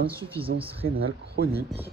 Insuffisance rénale chronique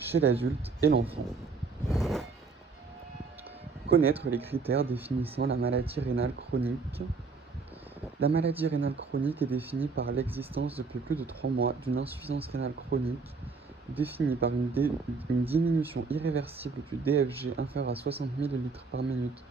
chez l'adulte et l'enfant. Connaître les critères définissant la maladie rénale chronique. La maladie rénale chronique est définie par l'existence depuis plus de 3 mois d'une insuffisance rénale chronique définie par une diminution irréversible du DFG inférieur à 60 ml par minute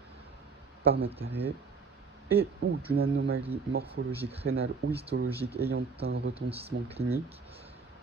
par mètre carré et ou d'une anomalie morphologique rénale ou histologique ayant un retentissement clinique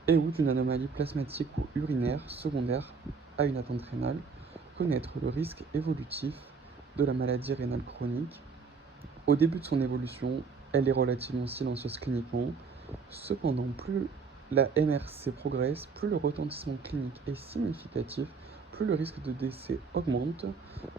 et ou d'une anomalie plasmatique ou urinaire secondaire à une atteinte rénale. Connaître le risque évolutif de la maladie rénale chronique. Au début de son évolution, elle est relativement silencieuse cliniquement. Cependant, plus la MRC progresse, plus le retentissement clinique est significatif, plus le risque de décès augmente.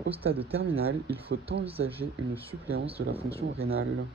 Au stade terminal, il faut envisager une suppléance de la fonction rénale.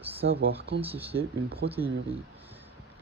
Savoir quantifier une protéinurie.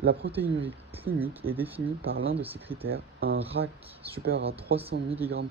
La protéinurie clinique est définie par l'un de ces critères, un RAC supérieur à 300 mg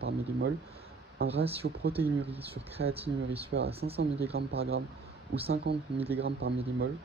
par millimol, un ratio protéinurie sur créatinurie supérieur à 500 mg par gramme ou 50 mg par millimol,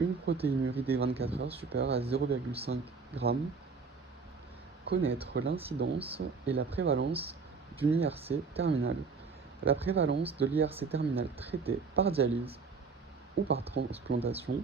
une protéinurie des 24 heures supérieure à 0,5 g. Connaître l'incidence et la prévalence d'une IRC terminale. La prévalence de l'IRC terminale traitée par dialyse ou par transplantation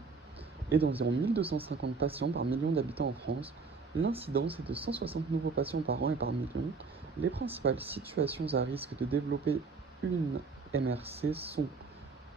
est d'environ 1250 patients par million d'habitants en France. L'incidence est de 160 nouveaux patients par an et par million. Les principales situations à risque de développer une MRC sont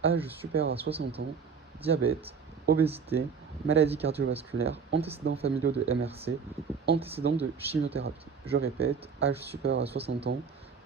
âge supérieur à 60 ans, diabète, obésité, maladie cardiovasculaire, antécédents familiaux de MRC, antécédents de chimiothérapie. Je répète, âge supérieur à 60 ans,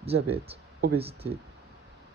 diabète, obésité,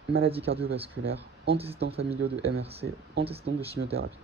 maladie cardiovasculaire, antécédents familiaux de MRC, antécédents de chimiothérapie.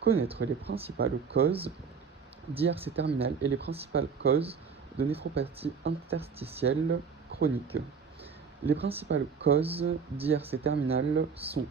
Connaître les principales causes d'IRC terminale et les principales causes de néphropathie interstitielle chronique. Les principales causes d'IRC terminale sont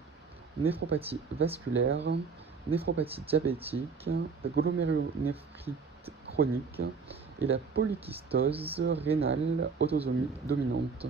néphropathie vasculaire, néphropathie diabétique, la glomérulonéphrite chronique et la polykystose rénale autosomique dominante.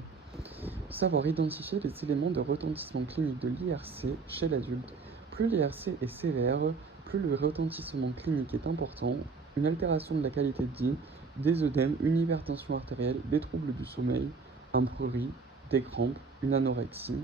Savoir identifier les éléments de retentissement clinique de l'IRC chez l'adulte. Plus l'IRC est sévère, plus le retentissement clinique est important, une altération de la qualité de vie, des œdèmes, une hypertension artérielle, des troubles du sommeil, un bruit, des crampes, une anorexie,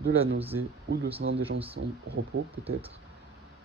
de la nausée ou le syndrome des jambes sans repos peut être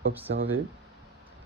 observé.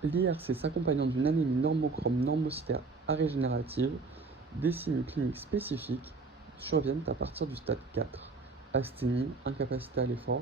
L'IRC s'accompagnant d'une anémie normochrome normocytaire arégénérative, des signes cliniques spécifiques surviennent à partir du stade 4. Asthénie, incapacité à l'effort,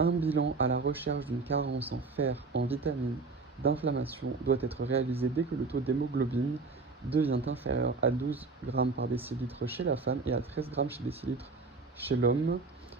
un bilan à la recherche d'une carence en fer, en vitamines, d'inflammation doit être réalisé dès que le taux d'hémoglobine devient inférieur à 12 g par décilitre chez la femme et à 13 g chez décilitre chez l'homme.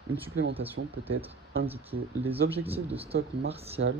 Une supplémentation peut être indiquée. Les objectifs de stock martial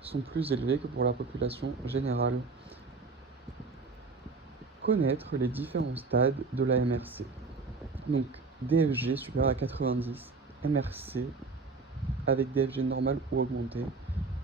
sont plus élevés que pour la population générale. Connaître les différents stades de la MRC. Donc DFG supérieur à 90, MRC avec DFG normal ou augmenté,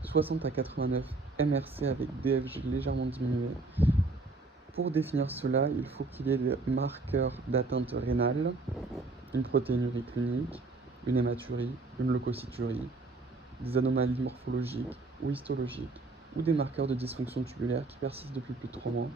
60 à 89, MRC avec DFG légèrement diminué. Pour définir cela, il faut qu'il y ait des marqueurs d'atteinte rénale, une protéinurie clinique, une hématurie, une leucocyturie, des anomalies morphologiques ou histologiques, ou des marqueurs de dysfonction tubulaire qui persistent depuis plus de 3 mois.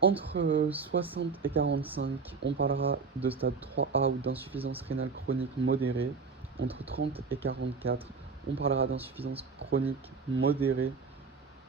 Entre 60 et 45, on parlera de stade 3A ou d'insuffisance rénale chronique modérée. Entre 30 et 44, on parlera d'insuffisance chronique modérée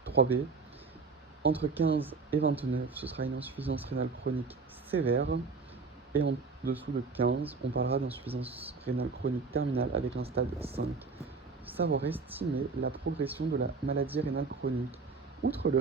3B. Entre 15 et 29, ce sera une insuffisance rénale chronique sévère. Et en dessous de 15, on parlera d'insuffisance rénale chronique terminale avec un stade 5. Savoir estimer la progression de la maladie rénale chronique. Outre le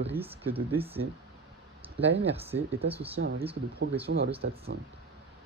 risque de décès, la MRC est associée à un risque de progression vers le stade 5.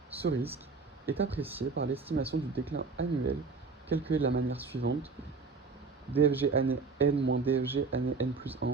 Ce risque est apprécié par l'estimation du déclin annuel, calculé de la manière suivante: DFG année N moins DFG année N plus 1.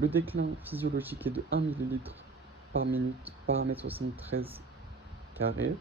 Le déclin physiologique est de 1 ml par minute par 1m73 carré.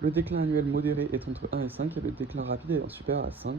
Le déclin annuel modéré est entre 1 et 5 et le déclin rapide est supérieur à 5.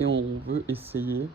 Et on veut essayer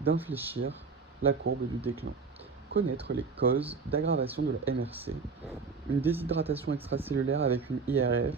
d'infléchir la courbe du déclin. Connaître les causes d'aggravation de la MRC. Une déshydratation extracellulaire avec une IRF,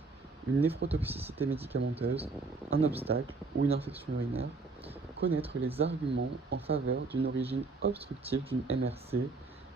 une néphrotoxicité médicamenteuse, un obstacle ou une infection urinaire. Connaître les arguments en faveur d'une origine obstructive d'une MRC.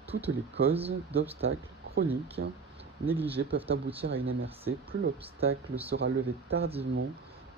Toutes les causes d'obstacles chroniques négligés peuvent aboutir à une MRC. Plus l'obstacle sera levé tardivement,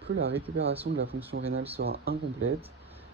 plus la récupération de la fonction rénale sera incomplète.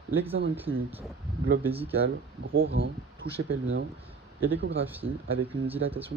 L'examen clinique, globe vésical, gros rein, toucher pelvien et l'échographie avec une dilatation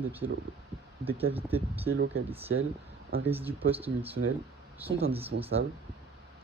des cavités pyélocalicielles, un résidu post-mictionnel sont indispensables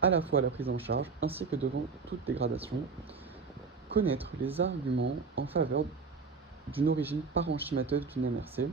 à la fois à la prise en charge ainsi que devant toute dégradation. Connaître les arguments en faveur d'une origine parenchymateuse d'une MRC.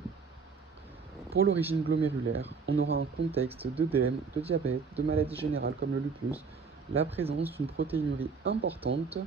Pour l'origine glomérulaire, on aura un contexte d'œdème, de diabète, de maladies générales comme le lupus, la présence d'une protéinurie importante,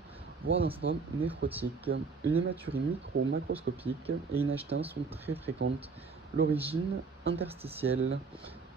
voire d'un syndrome néphrotique. Une hématurie micro-macroscopique et une HT1 sont très fréquentes. L'origine interstitielle.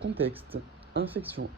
Contexte, infection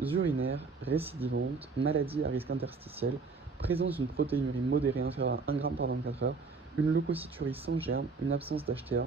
urinaire récidivante, maladie à risque interstitiel, présence d'une protéinurie modérée inférieure à 1 g par 24 heures, une leucocyturie sans germe, une absence d'HTA.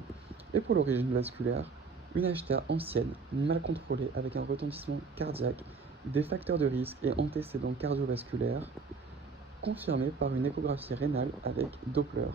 Et pour l'origine vasculaire, une HTA ancienne, mal contrôlée avec un retentissement cardiaque, des facteurs de risque et antécédents cardiovasculaires, confirmés par une échographie rénale avec Doppler.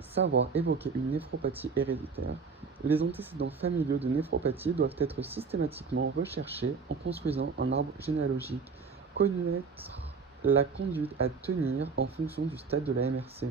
Savoir évoquer une néphropathie héréditaire. Les antécédents familiaux de néphropathie doivent être systématiquement recherchés en construisant un arbre généalogique. Connaître la conduite à tenir en fonction du stade de la MRC.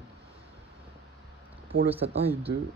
Pour le stade 1 et 2,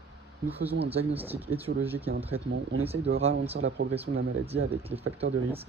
nous faisons un diagnostic étiologique et un traitement. On essaye de ralentir la progression de la maladie avec les facteurs de risque.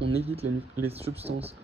On évite les substances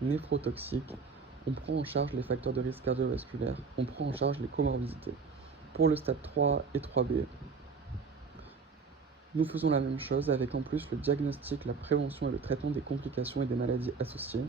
néphrotoxiques. On prend en charge les facteurs de risque cardiovasculaires. On prend en charge les comorbidités. Pour le stade 3 et 3B, nous faisons la même chose avec en plus le diagnostic, la prévention et le traitement des complications et des maladies associées.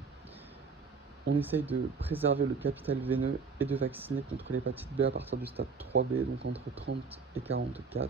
On essaye de préserver le capital veineux et de vacciner contre l'hépatite B à partir du stade 3B, donc entre 30 et 44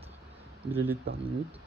ml par minute.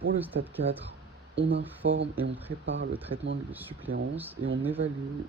Pour le stade 4, on informe et on prépare le traitement de suppléance et on évalue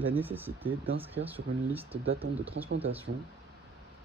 la nécessité d'inscrire sur une liste d'attente de transplantation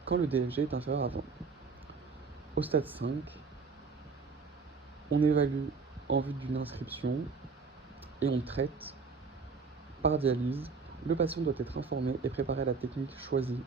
quand le DFG est inférieur à 20. Au stade 5, on évalue en vue d'une inscription et on traite par dialyse. Le patient doit être informé et préparé à la technique choisie.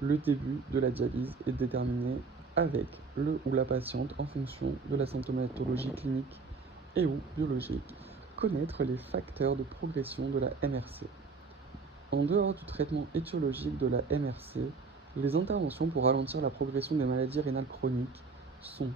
Le début de la dialyse est déterminé avec le ou la patiente en fonction de la symptomatologie clinique et ou biologique. Connaître les facteurs de progression de la MRC. En dehors du traitement étiologique de la MRC, les interventions pour ralentir la progression des maladies rénales chroniques sont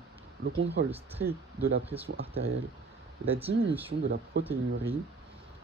le contrôle strict de la pression artérielle, la diminution de la protéinurie,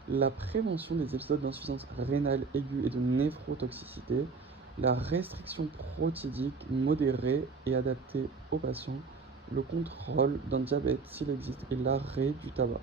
la prévention des épisodes d'insuffisance rénale aiguë et de néphrotoxicité, la restriction protidique modérée et adaptée aux patients, le contrôle d'un diabète s'il existe et l'arrêt du tabac.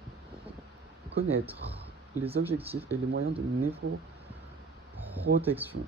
Connaître les objectifs et les moyens de néphroprotection.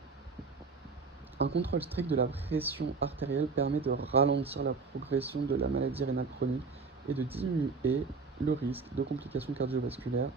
Un contrôle strict de la pression artérielle permet de ralentir la progression de la maladie rénale chronique et de diminuer le risque de complications cardiovasculaires.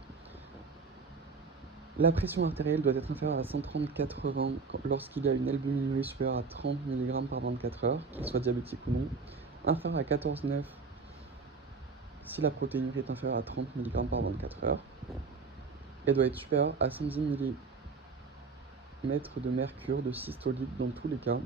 La pression artérielle doit être inférieure à 130/80 lorsqu'il y a une albuminurie supérieure à 30 mg par 24 heures, qu'il soit diabétique ou non. Inférieure à 14,9 si la protéinurie est inférieure à 30 mg par 24 heures. Elle doit être supérieure à 110 mm de mercure de systolique dans tous les cas.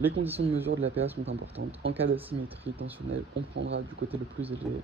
Les conditions de mesure de l'APA sont importantes. En cas d'asymétrie tensionnelle, on prendra du côté le plus élevé.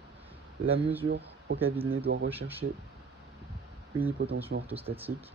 La mesure au cabinet doit rechercher une hypotension orthostatique.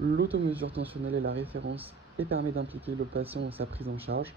L'automesure tensionnelle est la référence et permet d'impliquer le patient dans sa prise en charge.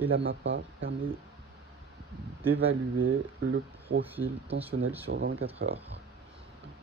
Et la MAPA permet d'évaluer le profil tensionnel sur 24 heures.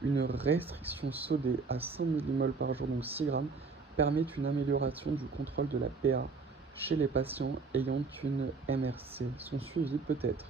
Une restriction sodée à 5 mmol par jour, donc 6 grammes, permet une amélioration du contrôle de la PA chez les patients ayant une MRC. Son suivi peut être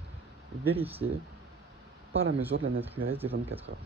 vérifié par la mesure de la natriurése des 24 heures.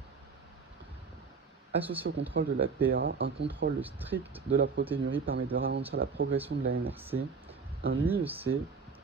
Associé au contrôle de la PA, un contrôle strict de la protéinurie permet de ralentir la progression de la MRC. Un IEC,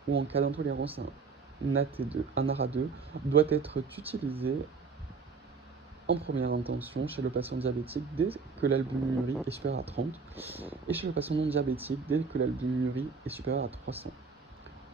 ou en cas d'intolérance à un ARA2, doit être utilisé en première intention chez le patient diabétique dès que l'albuminurie est supérieure à 30 et chez le patient non diabétique dès que l'albuminurie est supérieure à 300.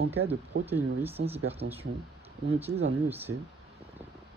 En cas de protéinurie sans hypertension, on utilise un IEC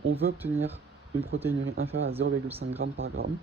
On veut obtenir une protéinurie inférieure à 0,5 g par gramme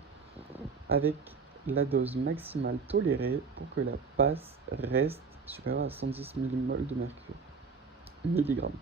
avec la dose maximale tolérée pour que la passe reste supérieure à 110 mmol de mercure. Milligrammes.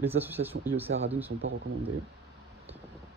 Les associations IEC-ARA2 ne sont pas recommandées.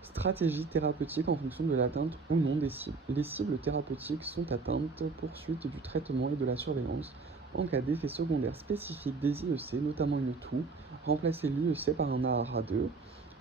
Stratégie thérapeutique en fonction de l'atteinte ou non des cibles. Les cibles thérapeutiques sont atteintes poursuite du traitement et de la surveillance en cas d'effet secondaire spécifique des IEC, notamment une toux, remplacer l'IEC par un ARA2.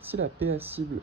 Si la PA cible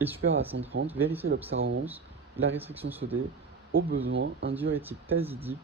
est supérieure à 130, vérifiez l'observance, la restriction SED, au besoin un diurétique tasidique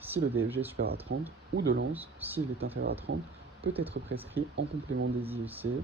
si le DFG est supérieur à 30 ou de lance s'il est inférieur à 30 peut être prescrit en complément des IEC.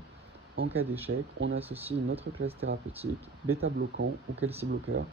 En cas d'échec, on associe une autre classe thérapeutique, bêta-bloquant ou calcibloqueur,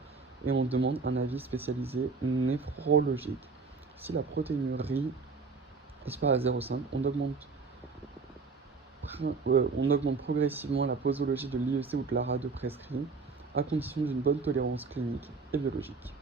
et on demande un avis spécialisé néphrologique. Si la protéinurie est supérieure à 0,5, on augmente progressivement la posologie de l'IEC ou de l'ARA2 prescrit, à condition d'une bonne tolérance clinique et biologique.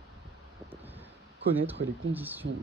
Connaître les conditions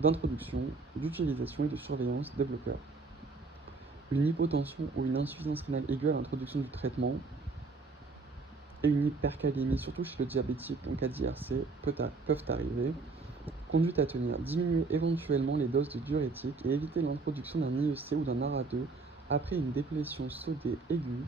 d'introduction, d'utilisation et de surveillance des bloqueurs. Une hypotension ou une insuffisance rénale aiguë à l'introduction du traitement et une hypercalémie, surtout chez le diabétique en cas d'IRC, peuvent arriver. Conduite à tenir, diminuer éventuellement les doses de diurétiques et éviter l'introduction d'un IEC ou d'un ARA2 après une déplétion SED aiguë,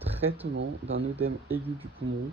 traitement d'un œdème aigu du poumon,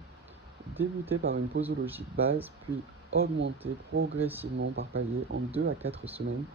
débuter par une posologie basse puis augmenter progressivement par palier en 2 à 4 semaines,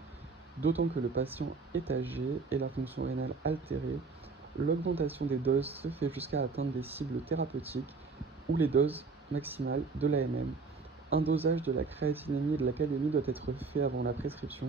d'autant que le patient est âgé et la fonction rénale altérée. L'augmentation des doses se fait jusqu'à atteindre des cibles thérapeutiques ou les doses maximales de l'AMM. Un dosage de la créatinémie et de la calémie doit être fait avant la prescription,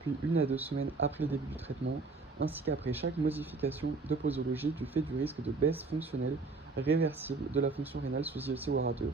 puis 1 à 2 semaines après le début du traitement, ainsi qu'après chaque modification de posologie du fait du risque de baisse fonctionnelle réversible de la fonction rénale sous IEC ou ARA2.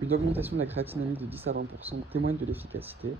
Une augmentation de la créatinémie de 10 à 20% témoigne de l'efficacité.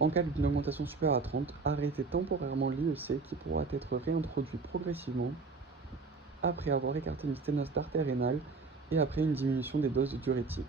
En cas d'une augmentation supérieure à 30, arrêtez temporairement l'IEC qui pourra être réintroduit progressivement après avoir écarté une sténose d'artère rénale et après une diminution des doses de diurétiques.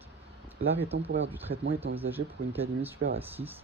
L'arrêt temporaire du traitement est envisagé pour une calémie supérieure à 6.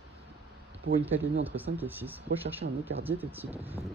Pour une calémie entre 5 et 6, recherchez un écart diététique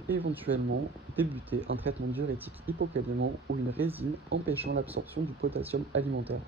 et éventuellement débuter un traitement diurétique hypocalémant ou une résine empêchant l'absorption du potassium alimentaire.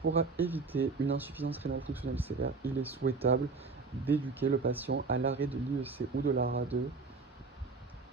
Pour éviter une insuffisance rénale fonctionnelle sévère, il est souhaitable d'éduquer le patient à l'arrêt de l'IEC ou de l'ARA2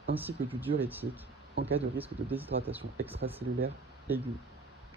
ainsi que du diurétique en cas de risque de déshydratation extracellulaire aiguë,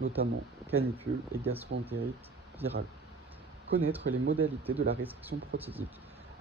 notamment canicule et gastro-entérite virale. Connaître les modalités de la restriction protidique.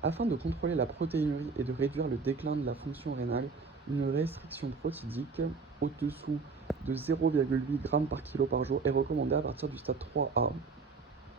Afin de contrôler la protéinurie et de réduire le déclin de la fonction rénale, une restriction protidique au-dessous de 0,8 g par kilo par jour est recommandée à partir du stade 3A.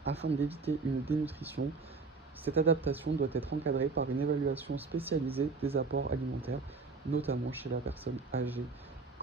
Afin d'éviter une dénutrition, cette adaptation doit être encadrée par une évaluation spécialisée des apports alimentaires, notamment chez la personne âgée.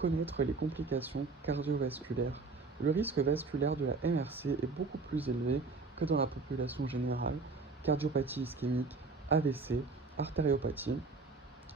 Connaître les complications cardiovasculaires. Le risque vasculaire de la MRC est beaucoup plus élevé que dans la population générale. Cardiopathie ischémique, AVC, artériopathie.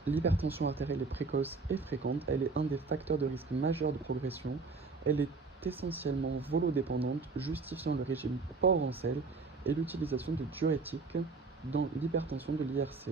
L'hypertension artérielle est précoce et fréquente. Elle est un des facteurs de risque majeur de progression. Elle est essentiellement volodépendante, justifiant le régime port en sel et l'utilisation de diurétiques dans l'hypertension de l'IRC.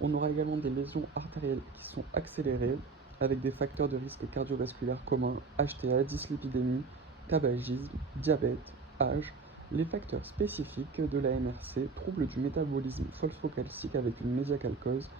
On aura également des lésions artérielles qui sont accélérées avec des facteurs de risque cardiovasculaire communs, HTA, dyslipidémie, tabagisme, diabète, âge. Les facteurs spécifiques de la MRC, troubles du métabolisme phosphocalcique avec une médiacalcose,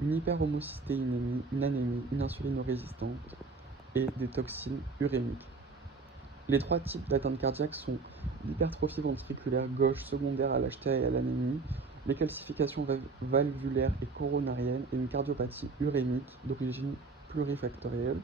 une hyperhomocystéinémie, une anémie, une insulinorésistance et des toxines urémiques. Les 3 types d'atteinte cardiaque sont l'hypertrophie ventriculaire gauche secondaire à l'HTA et à l'anémie, les calcifications valvulaires et coronariennes et une cardiopathie urémique d'origine plurifactorielle.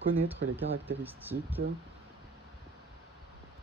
Connaître les caractéristiques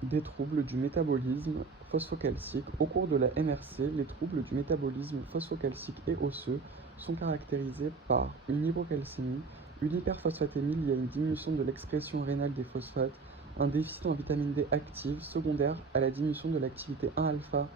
des troubles du métabolisme phosphocalcique. Au cours de la MRC, les troubles du métabolisme phosphocalcique et osseux sont caractérisés par une hypocalcémie, une hyperphosphatémie liée à une diminution de l'expression rénale des phosphates, un déficit en vitamine D active secondaire à la diminution de l'activité 1-alpha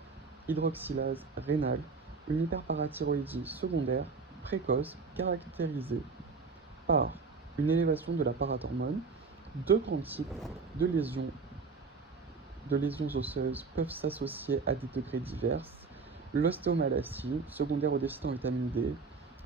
hydroxylase rénale, une hyperparathyroïdie secondaire précoce caractérisée par une élévation de la parathormone. 2 grands types de lésions osseuses peuvent s'associer à des degrés divers. L'ostéomalacie, secondaire au déficit en vitamine D,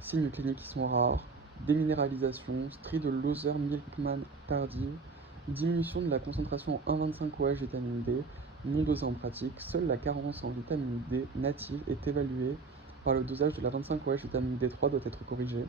signes cliniques qui sont rares, déminéralisation, strie de Loser-Milkman tardive, diminution de la concentration en 1,25 OH vitamine D, non dosée en pratique. Seule la carence en vitamine D native est évaluée par le dosage de la 25 OH vitamine D3 doit être corrigée.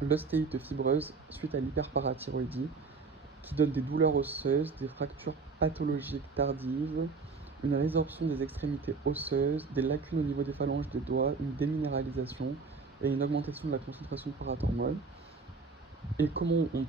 L'ostéite fibreuse suite à l'hyperparathyroïdie qui donne des douleurs osseuses, des fractures pathologiques tardives, une résorption des extrémités osseuses, des lacunes au niveau des phalanges des doigts, une déminéralisation et une augmentation de la concentration de parathormone. Et comment on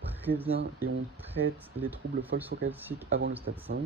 prévient et on traite les troubles pholsocalciques avant le stade 5.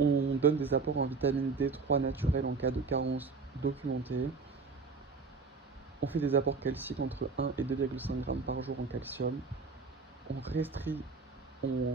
On donne des apports en vitamine D3 naturelle en cas de carence documentée. On fait des apports calciques entre 1 et 2,5 g par jour en calcium. On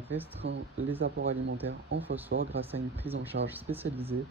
restreint les apports alimentaires en phosphore grâce à une prise en charge spécialisée.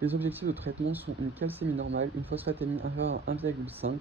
Les objectifs de traitement sont une calcémie normale, une phosphatémie inférieure à 1,5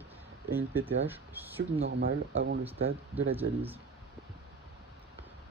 et une PTH subnormale avant le stade de la dialyse.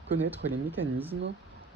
Connaître les mécanismes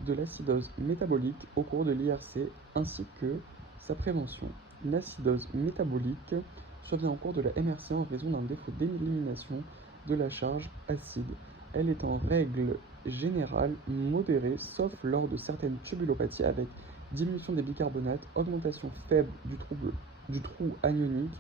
de l'acidose métabolique au cours de l'IRC ainsi que sa prévention. L'acidose métabolique survient au cours de la MRC en raison d'un défaut d'élimination de la charge acide. Elle est en règle générale modérée, sauf lors de certaines tubulopathies avec diminution des bicarbonates, augmentation faible du trou anionique,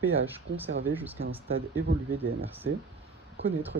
pH conservé jusqu'à un stade évolué des MRC. Connaître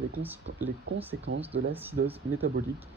les conséquences de l'acidose métabolique.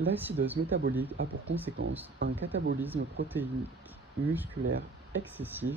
L'acidose métabolique a pour conséquence un catabolisme protéique musculaire excessif,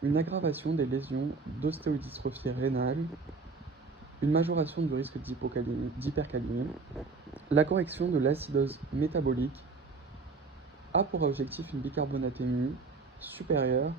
une aggravation des lésions d'ostéodystrophie rénale, une majoration du risque d'hypercalémie. La correction de l'acidose métabolique a pour objectif une bicarbonatémie supérieure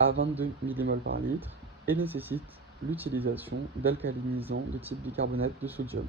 à 22 mmol par litre et nécessite l'utilisation d'alcalinisants de type bicarbonate de sodium.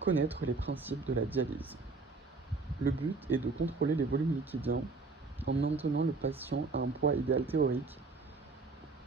Connaître les principes de la dialyse. Le but est de contrôler les volumes liquidiens en maintenant le patient à un poids idéal théorique,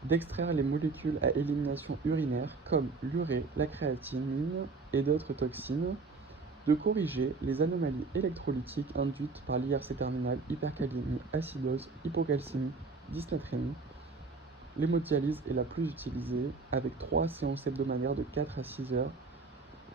d'extraire les molécules à élimination urinaire comme l'urée, la créatinine et d'autres toxines, de corriger les anomalies électrolytiques induites par l'IRC terminal, hypercalémie, acidose, hypocalcémie, dysnatrémie. L'hémodialyse est la plus utilisée avec 3 séances hebdomadaires de 4 à 6 heures.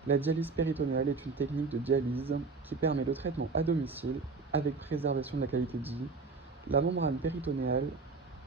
La dialyse péritonéale est une technique de dialyse qui permet le traitement à domicile avec préservation de la qualité de vie. La membrane péritonéale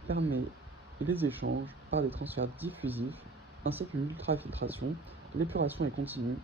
permet les échanges par des transferts diffusifs ainsi qu'une ultrafiltration. L'épuration est continue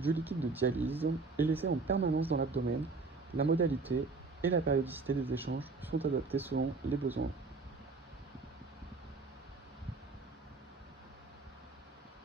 du liquide de dialyse est laissé en permanence dans l'abdomen. La modalité et la périodicité des échanges sont adaptées selon les besoins.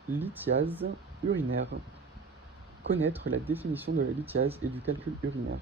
Lithiase urinaire. Connaître la définition de la lithiase et du calcul urinaire.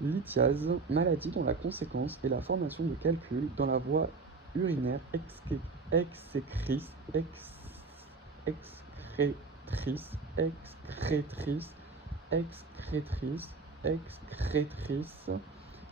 Lithiase, maladie dont la conséquence est la formation de calculs dans la voie urinaire excrétrice, excrétrice.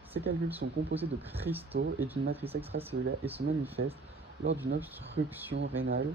Ces calculs sont composés de cristaux et d'une matrice extracellulaire et se manifestent lors d'une obstruction rénale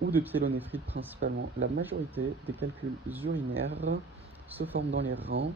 ou de pyélonéphrite principalement. La majorité des calculs urinaires se forment dans les reins.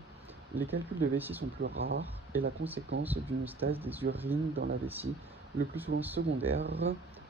Les calculs de vessie sont plus rares et la conséquence d'une stase des urines dans la vessie, le plus souvent secondaire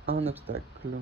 à un obstacle.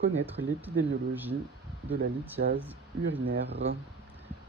Connaître l'épidémiologie de la lithiase urinaire.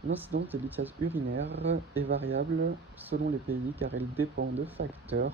L'incidence de lithiase urinaire est variable selon les pays car elle dépend de facteurs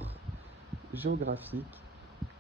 géographiques,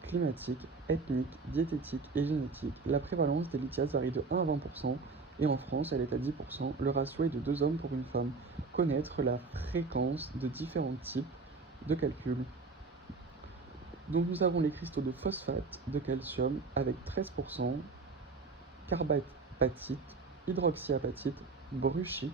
climatiques, ethniques, diététiques et génétiques. La prévalence des lithiases varie de 1 à 20% et en France elle est à 10%. Le ratio est de 2 hommes pour une femme. Connaître la fréquence de différents types de calculs. Donc nous avons les cristaux de phosphate de calcium avec 13%, carbapatite, hydroxyapatite, bruchite,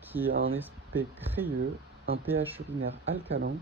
qui a un aspect crayeux, un pH urinaire alcalin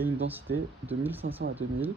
et une densité de 1500 à 2000.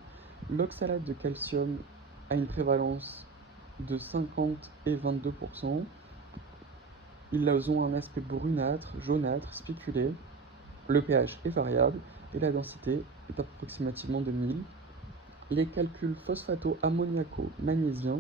L'oxalate de calcium a une prévalence de 50 et 22%. Ils ont un aspect brunâtre, jaunâtre, spiculé. Le pH est variable et la densité est approximativement de 1000. Les calculs phosphato-ammoniaco-magnésiens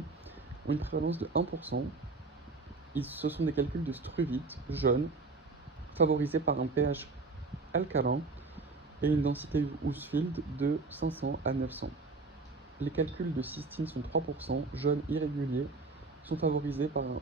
ont une prévalence de 1%. Ce sont des calculs de struvite jaune, favorisés par un pH alcalin. et une densité Hounsfield de 500 à 900. Les calculs de cystine sont 3%, jaune irrégulier, sont favorisés par un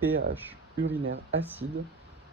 pH urinaire acide,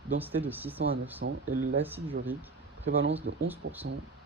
densité de 600 à 900, et l'acide urique, prévalence de 11%,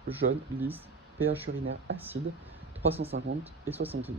jaune, lisse, pH urinaire acide, 350 et 70.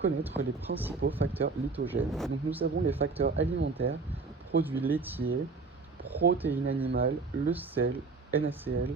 Connaître les principaux facteurs lithogènes. Donc nous avons les facteurs alimentaires, produits laitiers, protéines animales, le sel, NaCl,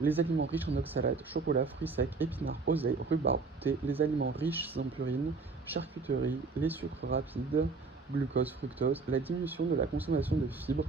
les aliments riches en oxalate, chocolat, fruits secs, épinards, oseille, rhubarbe, thé, les aliments riches en purine, charcuterie, les sucres rapides, glucose, fructose, la diminution de la consommation de fibres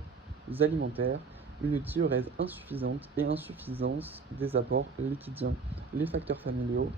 alimentaires, une diurèse insuffisante et insuffisance des apports liquidiens, les facteurs familiaux,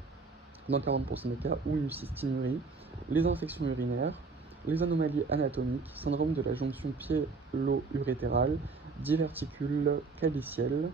dans 40% des cas, ou une cystinurie, les infections urinaires, les anomalies anatomiques, syndrome de la jonction pyélo-urétérale, diverticules caliciels,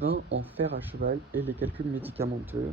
rein en fer à cheval et les calculs médicamenteux,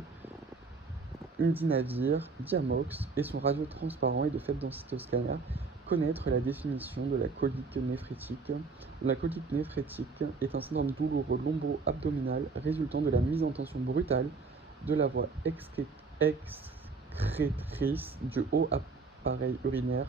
Indinavir, Diamox et son radio transparent et de faible densité au scanner. Connaître la définition de la colique néphrétique. La colique néphrétique est un syndrome douloureux lombo-abdominal résultant de la mise en tension brutale de la voie excrétrice du haut appareil urinaire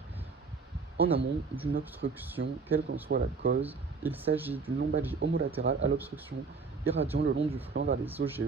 en amont d'une obstruction, quelle qu'en soit la cause. Il s'agit d'une lombalgie homolatérale à l'obstruction irradiant le long du flanc vers les OGE.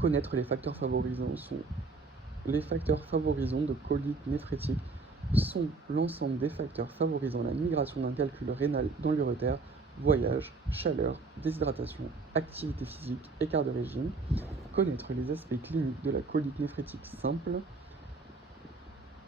Connaître les facteurs favorisants sont les facteurs favorisants de colique néphrétique sont l'ensemble des facteurs favorisant la migration d'un calcul rénal dans l'urétère, voyage, chaleur, déshydratation, activité physique, écart de régime. Connaître les aspects cliniques de la colique néphrétique simple.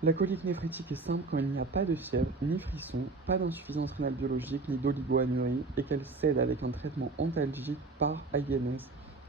La colique néphrétique est simple quand il n'y a pas de fièvre, ni frisson, pas d'insuffisance rénale biologique, ni d'oligoanurie, et qu'elle cède avec un traitement antalgique par INS.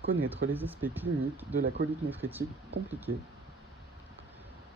Connaître les aspects cliniques de la colique néphrétique compliquée.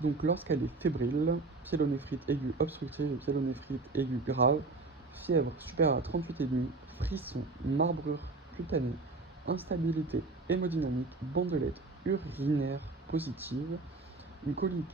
Donc lorsqu'elle est fébrile, pyélonéphrite aiguë obstructive et pyélonéphrite aiguë grave, fièvre supérieure à 38,5, frisson, marbrure cutanée, instabilité hémodynamique, bandelette urinaire positive, une colique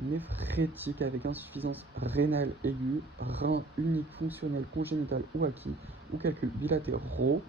néphrétique avec insuffisance rénale aiguë, rein unique fonctionnel congénital ou acquis, ou calculs bilatéraux,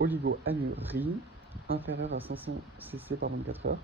oligoanurie inférieure à 500 cc par 24 heures,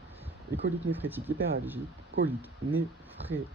et colique néphrétique hyperalgique, colique néphrétique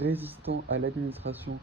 résistant à l'administration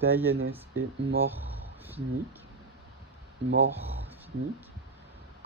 d'INS et morphinique.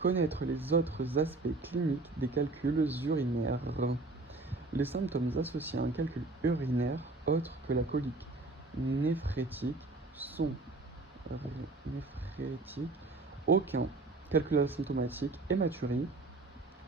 Connaître les autres aspects cliniques des calculs urinaires. Les symptômes associés à un calcul urinaire autre que la colique néphrétique sont aucun calcul asymptomatique, hématurie,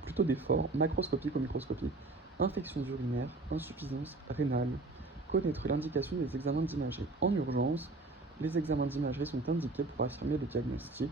plutôt d'effort, macroscopique ou microscopique, infections urinaires, insuffisance rénale. Connaître l'indication des examens d'imagerie. En urgence, les examens d'imagerie sont indiqués pour affirmer le diagnostic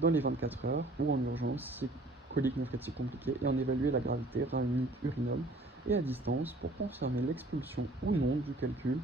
dans les 24 heures ou en urgence si colique néphrétique compliquée et en évaluer la gravité, rein unique, urinome, et à distance pour confirmer l'expulsion ou non du calcul,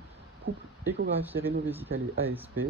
couple échographie rénovésicale et ASP,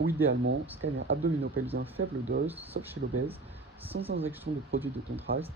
ou idéalement scanner abdominopelvien faible dose, sauf chez l'obèse, sans injection de produits de contraste.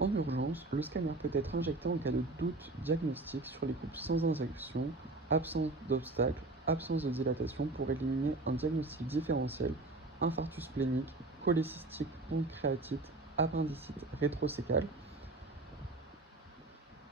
En urgence, le scanner peut être injecté en cas de doute diagnostique sur les couples sans injection, absence d'obstacle, absence de dilatation pour éliminer un diagnostic différentiel, infarctus splénique, cholécystique pancréatite, appendicite rétrocécale.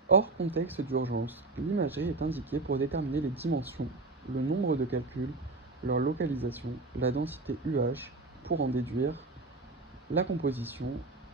Hors contexte d'urgence, l'imagerie est indiquée pour déterminer les dimensions, le nombre de calculs, leur localisation, la densité UH pour en déduire la composition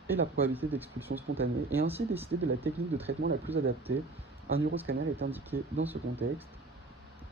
et la probabilité d'expulsion spontanée et ainsi décider de la technique de traitement la plus adaptée. Un uroscanner est indiqué dans ce contexte.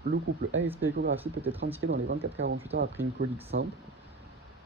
Le couple ASP-échographie peut être indiqué dans les 24-48 heures après une colique simple.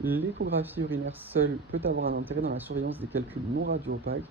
L'échographie urinaire seule peut avoir un intérêt dans la surveillance des calculs non radio-opaques.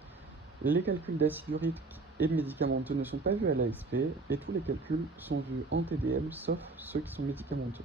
Les calculs d'acide urique et médicamenteux ne sont pas vus à l'ASP et tous les calculs sont vus en TDM sauf ceux qui sont médicamenteux.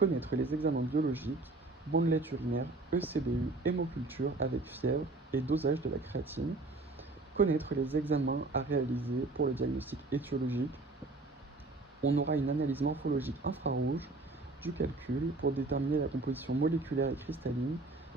Connaître les examens biologiques, bandelette urinaire, ECBU, hémoculture avec fièvre et dosage de la créatine. Connaître les examens à réaliser pour le diagnostic étiologique. On aura une analyse morphologique infrarouge du calcul pour déterminer la composition moléculaire et cristalline,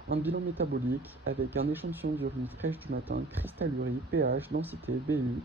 un bilan métabolique avec un échantillon d'urine fraîche du matin, cristallurie, pH, densité, BU,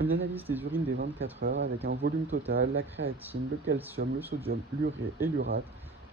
Une analyse des urines des 24 heures avec un volume total, la créatine, le calcium, le sodium, l'urée et l'urate.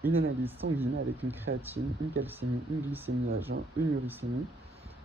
Une analyse sanguine avec une créatine, une calcémie, une glycémie à jeun, une uricémie.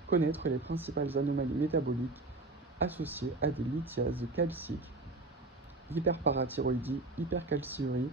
Connaître les principales anomalies métaboliques associées à des lithiases calciques, hyperparathyroïdie, hypercalciurie,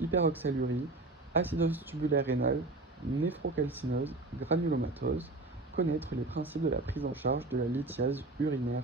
hyperoxalurie, acidose tubulaire rénale, néphrocalcinose, granulomatose. Connaître les principes de la prise en charge de la lithiase urinaire.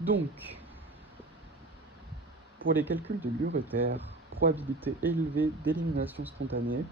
Donc, pour les calculs de l'urétère, probabilité élevée d'élimination spontanée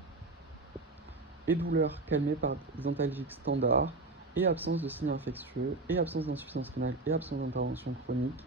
et douleur calmée par des antalgiques standards et absence de signes infectieux et absence d'insuffisance rénale et absence d'intervention chronique.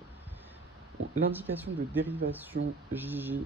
L'indication de dérivation JJ,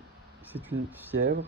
c'est une fièvre,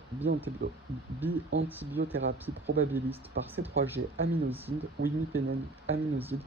bi-antibiothérapie probabiliste par C3G aminoside ou imipenem aminoside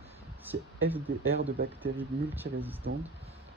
si FDR de bactéries multirésistantes,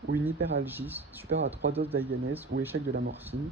ou une hyperalgie supérieure à 3 doses d'AINS ou échec de la morphine,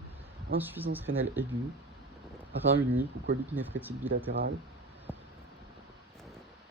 insuffisance rénale aiguë, rein unique ou colique néphrétique bilatérale.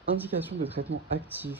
Indication de traitement actif.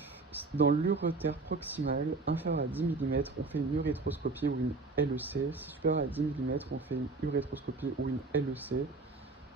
Dans l'urétère proximal, inférieur à 10 mm, on fait une urétroscopie ou une LEC. Si supérieur à 10 mm, on fait une urétroscopie ou une LEC,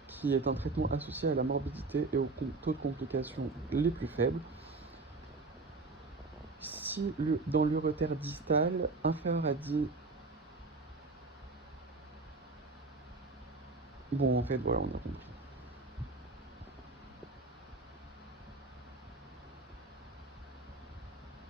qui est un traitement associé à la morbidité et au taux de complications les plus faibles. Si dans l'urétère distal, inférieur à 10... Bon, en fait, voilà, on a compris.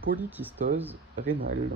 Polykystose rénale.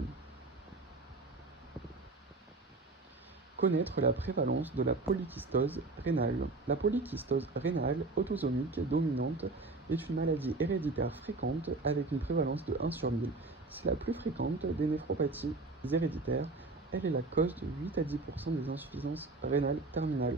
Connaître la prévalence de la polykystose rénale. La polykystose rénale autosomique dominante est une maladie héréditaire fréquente avec une prévalence de 1 sur 1000. C'est la plus fréquente des néphropathies héréditaires. Elle est la cause de 8 à 10% des insuffisances rénales terminales.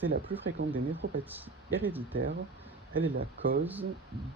C'est la plus fréquente des néphropathies héréditaires. Elle est la cause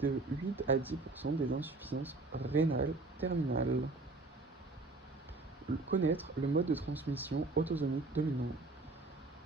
de 8 à 10% des insuffisances rénales terminales. Connaître le mode de transmission autosomique dominant.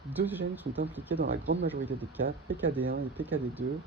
Deux gènes sont impliqués dans la grande majorité des cas, PKD1 et PKD2.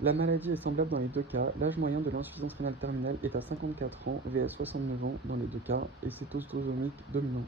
La maladie est semblable dans les deux cas. L'âge moyen de l'insuffisance rénale terminale est à 54 ans, vs 69 ans dans les deux cas, et c'est autosomique dominant.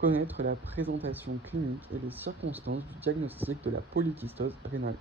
Connaître la présentation clinique et les circonstances du diagnostic de la polykystose rénale.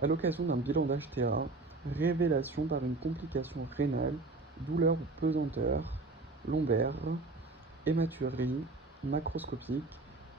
À l'occasion d'un bilan d'HTA, révélation par une complication rénale, douleur ou pesanteur, lombaire, hématurie macroscopique,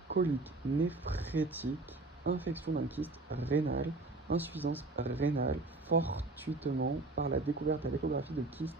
colique néphrétique, infection d'un kyste rénal, insuffisance rénale, fortuitement par la découverte à l'échographie de kystes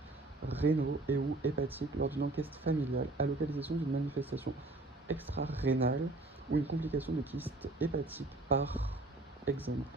rénaux et ou hépatiques lors d'une enquête familiale à localisation d'une manifestation extra-rénale ou une complication de kyste hépatique par exemple.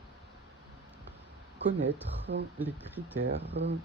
Connaître les critères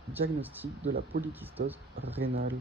diagnostiques de la polykystose rénale.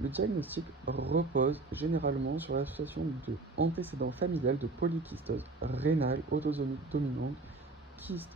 Le diagnostic repose généralement sur l'association de antécédents familial de polykystose rénale autosomique dominante, kystes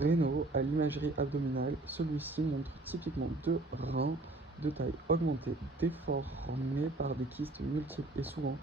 rénaux à l'imagerie abdominale. Celui-ci montre typiquement deux reins de taille augmentée déformés par des kystes multiples et souvent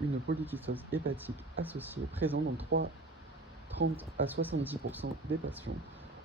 une polykystose hépatique associée présente dans 30 à 70% des patients.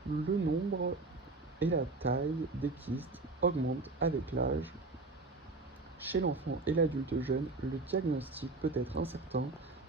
Le nombre et la taille des kystes augmentent avec l'âge. Chez l'enfant et l'adulte jeune, le diagnostic peut être incertain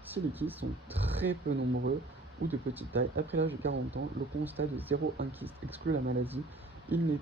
si les kystes sont très peu nombreux ou de petite taille. Après l'âge de 40 ans, le constat de 0,1 kyste exclut la maladie. Il n'est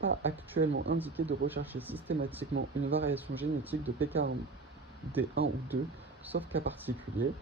pas actuellement indiqué de rechercher systématiquement une variation génétique de PKD1 ou 2, sauf cas particulier.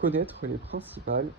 Connaître les principales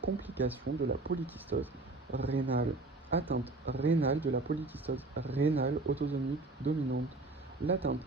complications de la polykystose rénale. Atteinte rénale de la polykystose rénale autosomique dominante. L'atteinte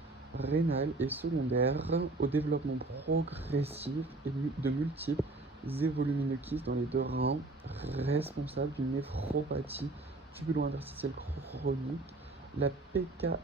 rénale est secondaire au développement progressif de multiples évolumineux-kystes dans les deux reins, responsables d'une néphropathie tubulo-interstitielle chronique. La PKRDA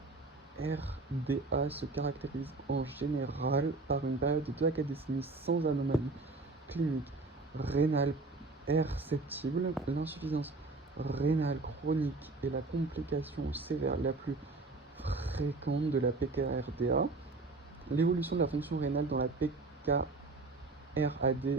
se caractérise en général par une période de 2 à 4 décennies sans anomalie clinique rénale perceptible. L'insuffisance rénale chronique est la complication sévère la plus fréquente de la PKRDA. L'évolution de la fonction rénale dans la PKRAD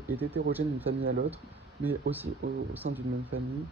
est hétérogène d'une famille à l'autre. mais aussi au sein d'une même famille.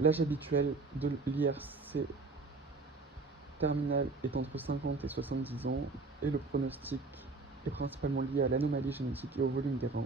L'âge habituel de l'IRC terminal est entre 50 et 70 ans et le pronostic est principalement lié à l'anomalie génétique et au volume des reins.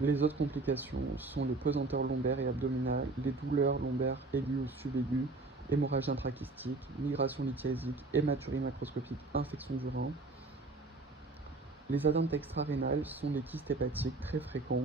Les autres complications sont les pesanteurs lombaires et abdominales, les douleurs lombaires aiguës ou subaiguës, hémorragie intrachystique, migration lithiasique, hématurie macroscopique, infection du rein. Les atteintes extra-rénales sont les kystes hépatiques très fréquents,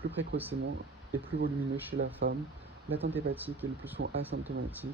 plus précocement et plus volumineux chez la femme. L'atteinte hépatique est le plus souvent asymptomatique.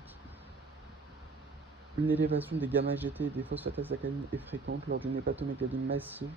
Une élévation des gamma-GT et des phosphatase-saccharine est fréquente lors d'une hépatomégalie massive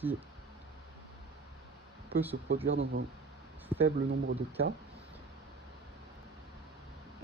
qui peut se produire dans un faible nombre de cas.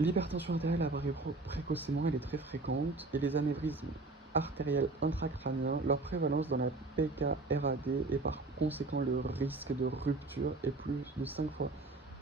L'hypertension artérielle apparaît précocement, elle est très fréquente, et les anévrismes artériels intracrâniens, leur prévalence dans la PKRAD et par conséquent le risque de rupture est plus de 5 fois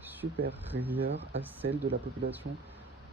supérieur à celle de la population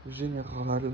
générale.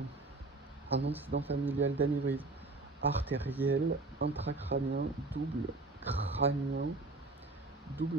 Un antécédent familial d'anévrisme artériel intracrânien double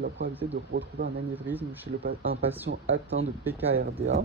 la probabilité de retrouver un anévrisme chez un patient atteint de PKRDA.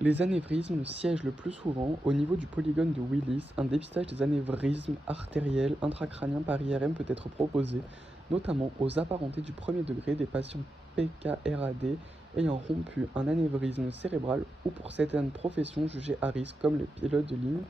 Les anévrismes siègent le plus souvent au niveau du polygone de Willis. Un dépistage des anévrismes artériels intracrâniens par IRM peut être proposé, notamment aux apparentés du premier degré des patients PKRAD ayant rompu un anévrisme cérébral ou pour certaines professions jugées à risque comme les pilotes de ligne.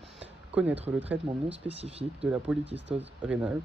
Connaître le traitement non spécifique de la polykystose rénale,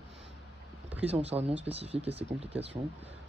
prise en charge non spécifique et ses complications.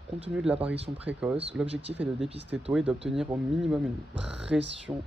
Compte tenu de l'apparition précoce, l'objectif est de dépister tôt et d'obtenir au minimum une pression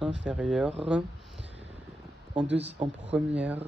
inférieure. En première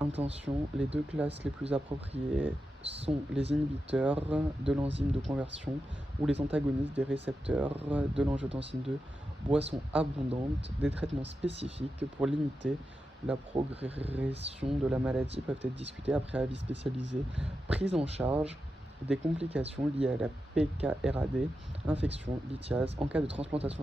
intention, les deux classes les plus appropriées sont les inhibiteurs de l'enzyme de conversion ou les antagonistes des récepteurs de l'angiotensine 2, boissons abondantes, des traitements spécifiques pour limiter la progression de la maladie peuvent être discutés après avis spécialisé, prise en charge des complications liées à la PKRAD, infection, lithiase. En cas de transplantation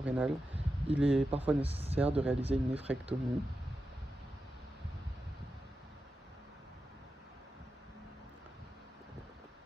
rénale, il est parfois nécessaire de réaliser une néphrectomie.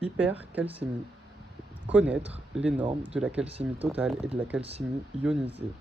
Hypercalcémie. Connaître les normes de la calcémie totale et de la calcémie ionisée.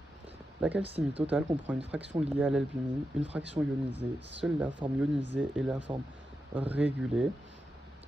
La calcémie totale comprend une fraction liée à l'albumine, une fraction ionisée. Seule la forme ionisée est la forme régulée.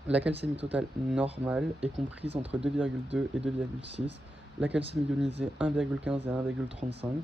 La calcémie totale normale est comprise entre 2,2 et 2,6. La calcémie ionisée 1,15 et 1,35.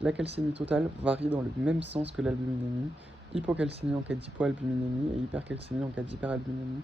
La calcémie totale varie dans le même sens que l'albuminémie. Hypocalcémie en cas d'hypoalbuminémie et hypercalcémie en cas d'hyperalbuminémie.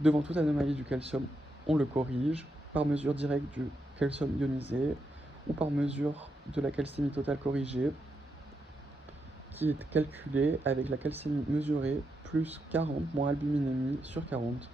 Devant toute anomalie du calcium, on le corrige par mesure directe du calcium ionisé ou par mesure de la calcémie totale corrigée qui est calculée avec la calcémie mesurée plus 40 moins albuminémie sur 40.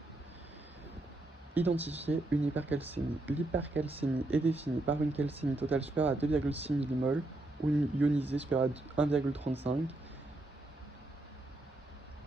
Identifier une hypercalcémie. L'hypercalcémie est définie par une calcémie totale supérieure à 2,6 mmol ou une ionisée supérieure à 1,35.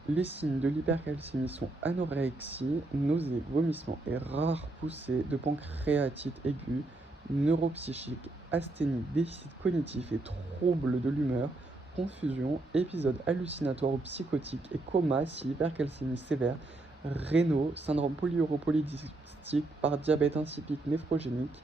Les signes de l'hypercalcémie sont anorexie, nausées, vomissements et rares poussées de pancréatite aiguë, neuropsychique, asthénie, déficit cognitif et troubles de l'humeur, confusion, épisodes hallucinatoires ou psychotiques et coma si hypercalcémie sévère, rénaux, syndrome polyuropolydystique par diabète insipide néphrogénique,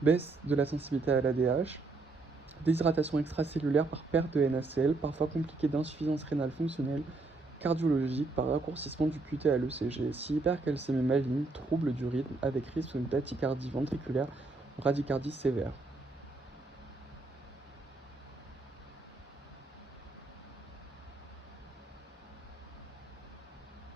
baisse de la sensibilité à l'ADH, déshydratation extracellulaire par perte de NaCl, parfois compliquée d'insuffisance rénale fonctionnelle, cardiologique par raccourcissement du QT à l'ECG, si hypercalcémie maligne, trouble du rythme avec risque de tachycardie ventriculaire ou bradycardie sévère.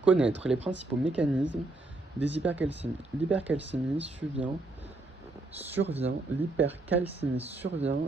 Connaître les principaux mécanismes des hypercalcémies. L'hypercalcémie survient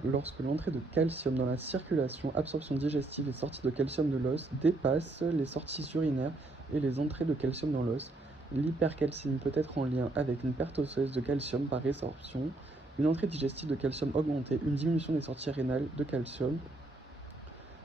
lorsque l'entrée de calcium dans la circulation, absorption digestive et sortie de calcium de l'os dépasse les sorties urinaires et les entrées de calcium dans l'os. L'hypercalcémie peut être en lien avec une perte osseuse de calcium par résorption, une entrée digestive de calcium augmentée, une diminution des sorties rénales de calcium.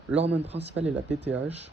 L'hormone principale est la PTH.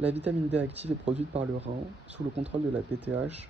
La vitamine D active est produite par le rein sous le contrôle de la PTH.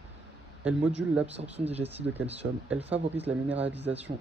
Elle module l'absorption digestive de calcium, elle favorise la minéralisation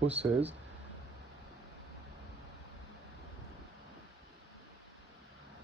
osseuse.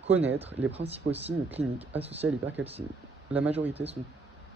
Connaître les principaux signes cliniques associés à l'hypercalcémie. La majorité sont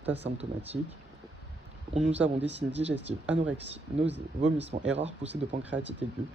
asymptomatiques. Nous avons des signes digestifs, anorexie, nausées, vomissements et rares poussées de pancréatite aiguë,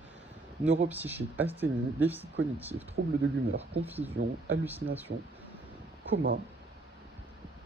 neuropsychique, asthénie, déficit cognitif, troubles de l'humeur, confusion, hallucinations, coma,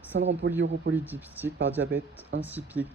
syndrome polyuropolycystique par diabète insipide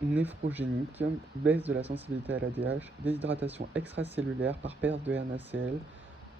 néphrogénique, baisse de la sensibilité à l'ADH, déshydratation extracellulaire par perte de NaCl,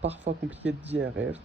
parfois compliquée d'IRR,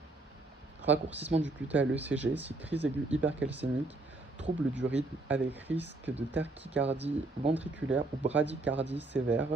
raccourcissement du QT à l'ECG, crise aiguë hypercalcémique, trouble du rythme avec risque de tachycardie ventriculaire ou bradycardie sévère.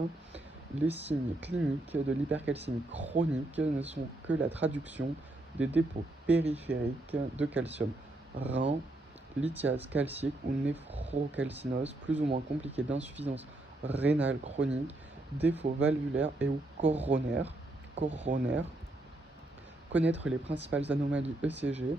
Les signes cliniques de l'hypercalcémie chronique ne sont que la traduction des dépôts périphériques de calcium, rein, lithiase calcique ou néphrocalcinose plus ou moins compliquée d'insuffisance rénale chronique, défaut valvulaire et ou coronaire. Connaître les principales anomalies ECG.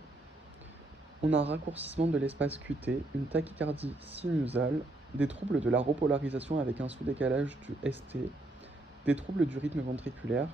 On a un raccourcissement de l'espace QT, une tachycardie sinusale, des troubles de la repolarisation avec un sous-décalage du ST, des troubles du rythme ventriculaire.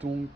Donc,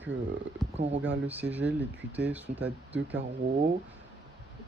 quand on regarde le CG, les QT sont à 2 carreaux,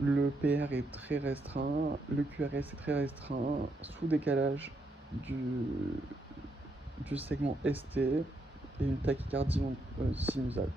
le PR est très restreint, le QRS est très restreint, sous-décalage du segment ST et une tachycardie sinusale.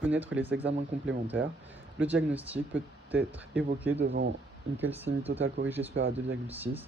Connaître les examens complémentaires. Le diagnostic peut être évoqué devant une calcémie totale corrigée supérieure à 2,6.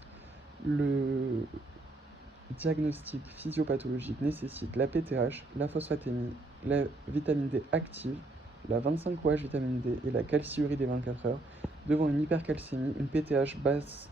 Le diagnostic physiopathologique nécessite la PTH, la phosphatémie, la vitamine D active, la 25OH vitamine D et la calciurie des 24 heures. Devant une hypercalcémie, une PTH basse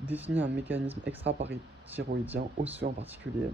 définit un mécanisme extraparathyroïdien, osseux en particulier.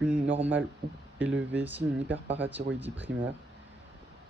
Une normale ou élevée signe une hyperparathyroïdie primaire.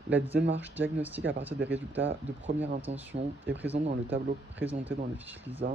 La démarche diagnostique à partir des résultats de première intention est présente dans le tableau présenté dans le fichier LISA.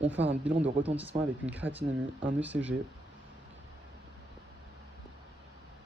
On fait un bilan de retentissement avec une créatinémie, un ECG.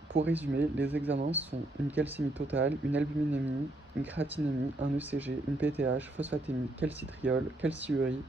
Pour résumer, les examens sont une calcémie totale, une albuminémie, une créatinémie, un ECG, une PTH, phosphatémie, calcitriol, calciurie.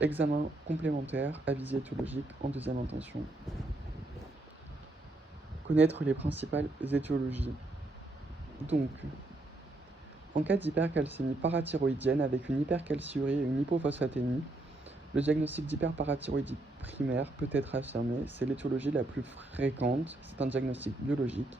Examen complémentaire à visée étiologique en deuxième intention. Connaître les principales étiologies. Donc, en cas d'hypercalcémie parathyroïdienne avec une hypercalciurie et une hypophosphatémie, le diagnostic d'hyperparathyroïdie primaire peut être affirmé. C'est l'étiologie la plus fréquente. C'est un diagnostic biologique.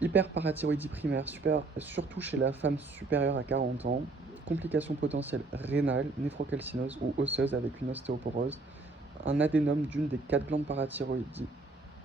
Hyperparathyroïdie primaire, surtout chez la femme supérieure à 40 ans. Complications potentielles rénales, néphrocalcinose ou osseuse avec une ostéoporose. Un adénome d'une des 4 glandes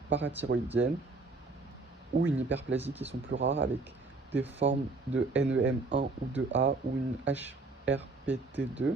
parathyroïdiennes ou une hyperplasie qui sont plus rares avec des formes de NEM1 ou 2A ou une HRPT2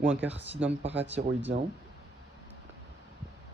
ou un carcinome parathyroïdien.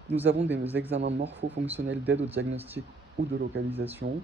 Nous avons des examens morpho-fonctionnels d'aide au diagnostic ou de localisation,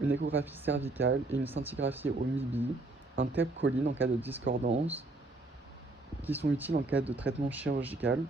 une échographie cervicale et une scintigraphie au MIBI, un TEP-choline en cas de discordance, qui sont utiles en cas de traitement chirurgical.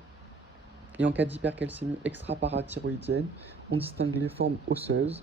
Et en cas d'hypercalcémie extraparathyroïdienne, on distingue les formes osseuses,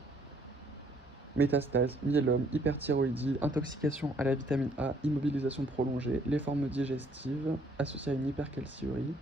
métastase, myélome, hyperthyroïdie, intoxication à la vitamine A, immobilisation prolongée, les formes digestives associées à une hypercalciurie,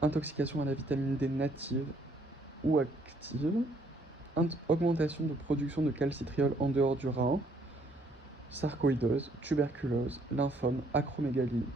intoxication à la vitamine D native ou active, augmentation de production de calcitriol en dehors du rein, sarcoïdose, tuberculose, lymphome, acromégalie,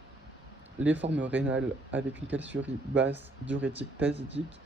les formes rénales avec une calciurie basse diurétique tasidique,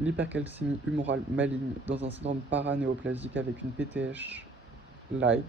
l'hypercalcémie humorale maligne dans un syndrome paranéoplasique avec une PTH-like,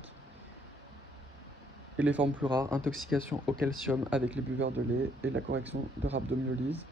et les formes plus rares, intoxication au calcium avec les buveurs de lait et la correction de rhabdomyolyse,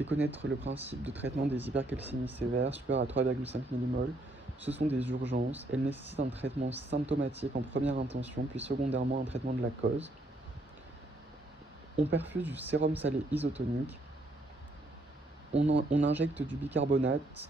et connaître le principe de traitement des hypercalcémies sévères supérieures à 3,5 mmol. Ce sont des urgences, elles nécessitent un traitement symptomatique en première intention, puis secondairement un traitement de la cause. On perfuse du sérum salé isotonique, on injecte du bicarbonate,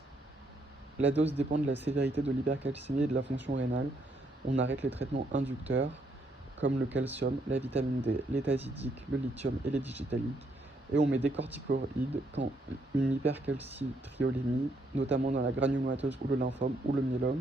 la dose dépend de la sévérité de l'hypercalcémie et de la fonction rénale. On arrête les traitements inducteurs, comme le calcium, la vitamine D, les tasidiques, le lithium et les digitaliques. Et on met des corticoïdes quand une hypercalcitriolémie, notamment dans la granulomatose ou le lymphome ou le myélome,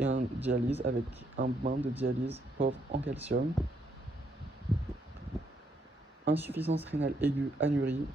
et un dialyse avec un bain de dialyse pauvre en calcium. Insuffisance rénale aiguë anurie.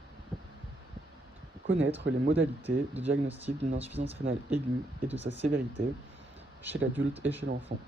Connaître les modalités de diagnostic d'une insuffisance rénale aiguë et de sa sévérité chez l'adulte et chez l'enfant.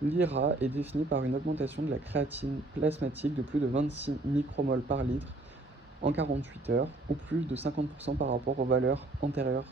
L'IRA est définie par une augmentation de la créatine plasmatique de plus de 26 micromoles par litre en 48 heures, ou plus de 50% par rapport aux valeurs antérieures,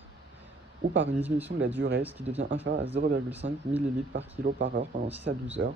ou par une diminution de la durée, ce qui devient inférieur à 0,5 ml par kilo par heure pendant 6 à 12 heures.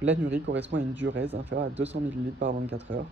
L'anurie correspond à une diurèse inférieure à 200 ml par 24 heures,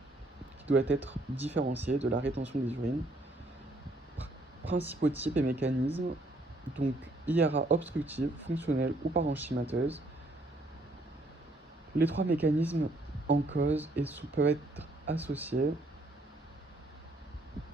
qui doit être différenciée de la rétention des urines. Principaux types et mécanismes, donc IRA obstructive, fonctionnelle ou parenchymateuse. Les trois mécanismes en cause peuvent être associés.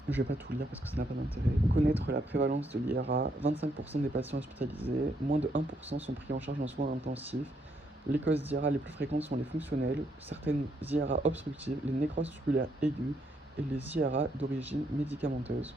Je ne vais pas tout lire parce que ça n'a pas d'intérêt. Connaître la prévalence de l'IRA, 25% des patients hospitalisés, moins de 1% sont pris en charge en soins intensifs. Les causes d'IRA les plus fréquentes sont les fonctionnelles, certaines IRA obstructives, les nécroses tubulaires aiguës et les IRA d'origine médicamenteuse.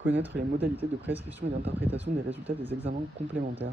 Connaître les modalités de prescription et d'interprétation des résultats des examens complémentaires.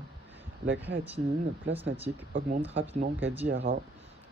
La créatinine plasmatique augmente rapidement en cas d'IRA.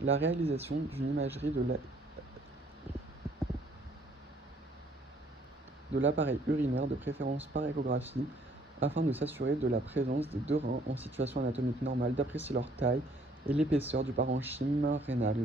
La réalisation d'une imagerie de l'appareil urinaire, de préférence par échographie, afin de s'assurer de la présence des deux reins en situation anatomique normale, d'apprécier leur taille et l'épaisseur du parenchyme rénal.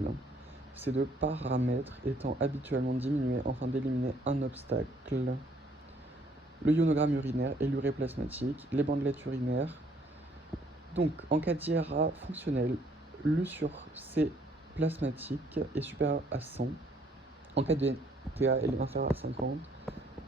Ces deux paramètres étant habituellement diminués afin d'éliminer un obstacle. Le ionogramme urinaire et l'urée plasmatique, les bandelettes urinaires. Donc, en cas d'IRA fonctionnel, l'U sur C plasmatique est supérieur à 100. En cas de NTA, elle est inférieure à 50.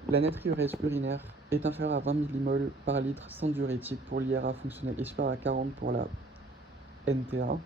La natriurèse urinaire est inférieure à 20 mmol par litre sans diurétique pour l'IRA fonctionnel et supérieure à 40 pour la NTA.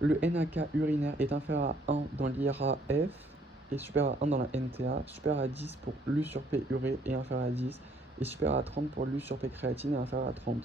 Le NAK urinaire est inférieur à 1 dans l'IRA-F et supérieur à 1 dans la NTA, supérieur à 10 pour l'U sur P urée et inférieur à 10, et supérieur à 30 pour l'U sur P créatine et inférieur à 30.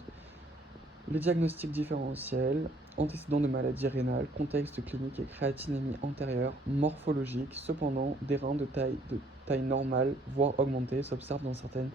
Les diagnostics différentiels, antécédents de maladie rénale, contexte clinique et créatinémie antérieure, morphologique. Cependant, des reins de taille normale, voire augmentée, s'observent dans certaines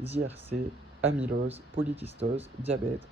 IRC, amylose, polykystose, diabète,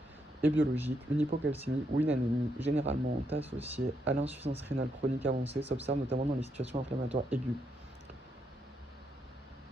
et biologique. Une hypocalcémie ou une anémie, généralement associée à l'insuffisance rénale chronique avancée, s'observe notamment dans les situations inflammatoires aiguës.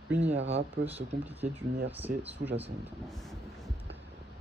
Une IRA peut se compliquer d'une IRC sous-jacente.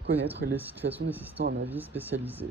Connaître les situations nécessitant un avis spécialisé.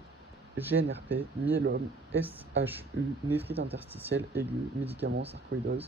GNRP, myélome, SHU, néphrite interstitielle aiguë, médicaments, sarcoïdose.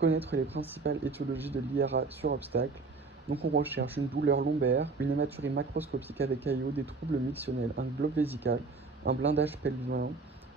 Connaître les principales étiologies de l'IRA sur obstacle. Donc on recherche une douleur lombaire, une hématurie macroscopique avec caillot, des troubles mictionnels, un globe vésical, un blindage pelvien.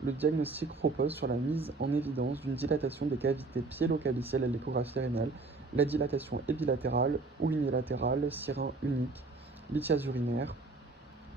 Le diagnostic repose sur la mise en évidence d'une dilatation des cavités piélo-calicielles à l'échographie rénale. La dilatation est bilatérale ou unilatérale, sirin unique. Lithiase urinaire,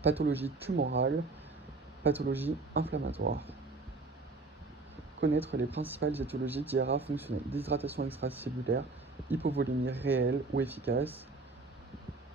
pathologie tumorale, pathologie inflammatoire. Connaître les principales étiologies d'IRA fonctionnelle. Déshydratation extracellulaire, hypovolémie réelle ou efficace,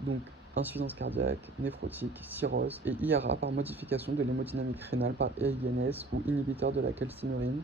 donc insuffisance cardiaque, néphrotique, cirrhose, et IRA par modification de l'hémodynamique rénale par EINS ou inhibiteur de la calcinurine.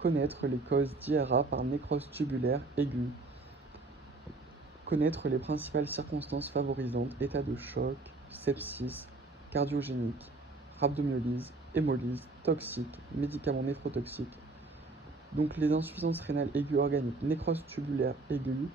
Connaître les causes d'IRA par nécrose tubulaire aiguë. Connaître les principales circonstances favorisantes, état de choc, sepsis, cardiogénique, rhabdomyolyse, hémolyse, toxique, médicaments néphrotoxiques. Donc les insuffisances rénales aiguës organiques, nécrose tubulaire aiguë,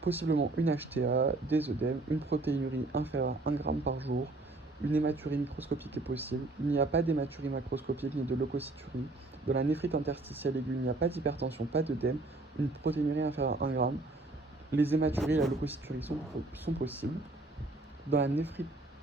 possiblement une HTA, des œdèmes, une protéinurie inférieure à 1 g par jour, une hématurie microscopique est possible. Il n'y a pas d'hématurie macroscopique ni de leucocyturie. Dans la néphrite interstitielle aiguë, il n'y a pas d'hypertension, pas d'œdème, une protéinurie inférieure à 1 g. Les hématuries et la leucocyturie sont possibles. Dans la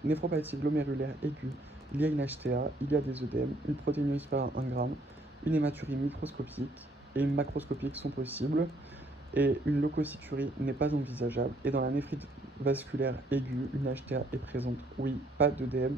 néphropathie glomérulaire aiguë, il y a une HTA, il y a des œdèmes, une protéinurie supérieure à 1 g, une hématurie microscopique et macroscopique sont possibles, et une leucocyturie n'est pas envisageable. Et dans la néphrite vasculaire aiguë, une HTA est présente, oui, pas d'œdème,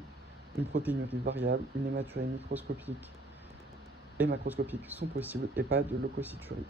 une protéinurie variable, une hématurie microscopique et macroscopique sont possibles, et pas de leucocyturie.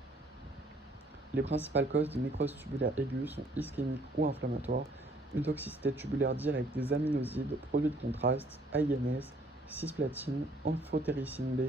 Les principales causes de nécrose tubulaire aiguë sont ischémiques ou inflammatoires, une toxicité tubulaire directe des aminosides, produits de contraste, AINS, cisplatine, amphotéricine B,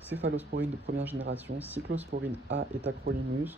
céphalosporine de première génération, cyclosporine A et tacrolimus,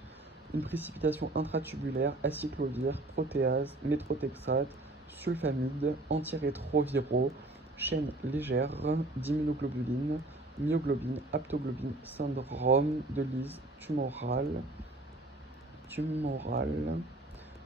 une précipitation intratubulaire, acyclovir, protéase, méthotrexate, sulfamide, antirétroviraux, chaîne légère d'immunoglobulines, myoglobine, aptoglobine, syndrome de Lise tumorale.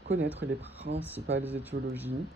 Connaître les principales étiologies.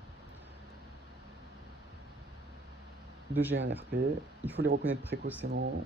de GNRP. Il faut les reconnaître précocement.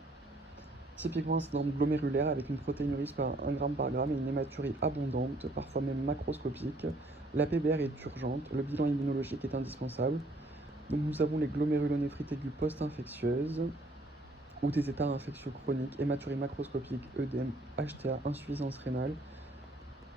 Typiquement un syndrome glomérulaire avec une protéinurie supérieure à 1 g par gramme et une hématurie abondante, parfois même macroscopique. La PBR est urgente, le bilan immunologique est indispensable. Donc nous avons les glomérulonéphrite aiguë post-infectieuse ou des états infectieux chroniques, hématurie macroscopique, œdème, HTA, insuffisance rénale,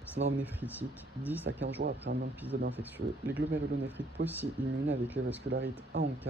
syndrome néphritique, 10 à 15 jours après un épisode infectieux. Les glomérulonéphrite post-immunes avec les vascularites A en K,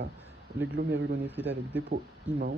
les glomérulonéphrite avec dépôt immun,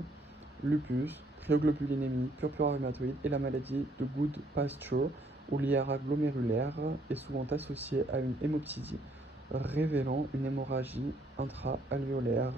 lupus, cryoglobulinémie, purpura rhumatoïde et la maladie de Goodpasture où l'IRA glomérulaire est souvent associée à une hémoptysie, révélant une hémorragie intra-alvéolaire.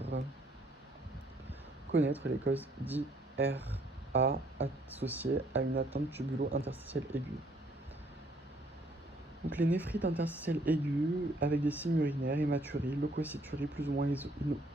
Connaître les causes d'IRA associées à une atteinte tubulo-interstitielle aiguë. Donc les néphrites interstitielles aiguës avec des signes urinaires, hématurie, leucocyturie plus ou moins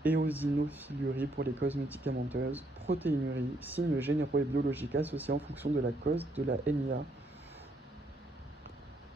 éosinophilurie pour les causes médicamenteuses, protéinurie, signes généraux et biologiques associés en fonction de la cause de la NIA.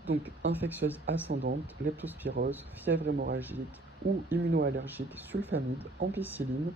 Donc infectieuse ascendante, leptospirose, fièvre hémorragique ou immunoallergique, sulfamide, ampicilline,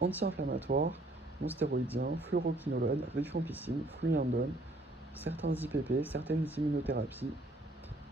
anti-inflammatoire, non stéroïdien, fluoroquinolone, rifampicine, fluindone, certains IPP, certaines immunothérapies.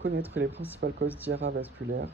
Connaître les principales causes d'IRA vasculaire,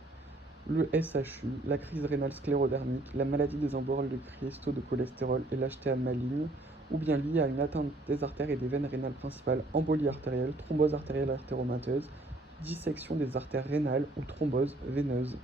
le SHU, la crise rénale sclérodermique, la maladie des emboles de cristaux de cholestérol et l'HTA maligne, ou bien liée à une atteinte des artères et des veines rénales principales, embolie artérielle, thrombose artérielle artéromateuse, dissection des artères rénales ou thrombose veineuse.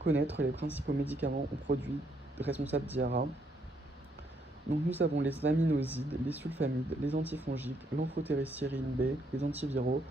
Connaître les principaux médicaments ou produits responsables d'IRA. Donc nous avons les aminosides, les sulfamides, les antifongiques, l'amphotericine B, les antiviraux,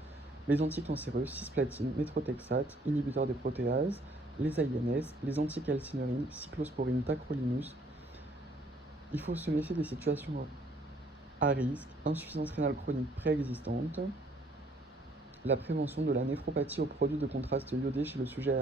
les anticancéreux, cisplatine, méthotrexate, inhibiteurs des protéases, les AINS, les anticalcineurines, cyclosporine, tacrolimus. Il faut se méfier des situations à risque, insuffisance rénale chronique préexistante, la prévention de la néphropathie aux produits de contraste iodé chez le sujet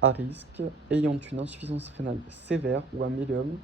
à risque, ayant une insuffisance rénale sévère ou à médium,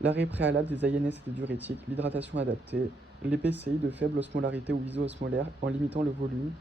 l'arrêt préalable des AINS et des diurétiques, l'hydratation adaptée, les PCI de faible osmolarité ou iso-osmolaire en limitant le volume.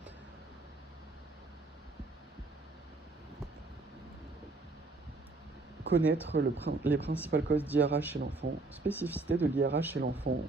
Connaître les principales causes d'IRA chez l'enfant. Spécificité de l'IRA chez l'enfant.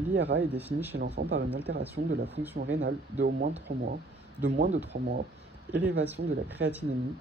L'IRA est définie chez l'enfant par une altération de la fonction rénale de moins de 3 mois, élévation de la créatinémie,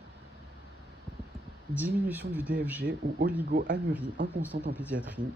diminution du DFG ou oligoanurie inconstante en pédiatrie.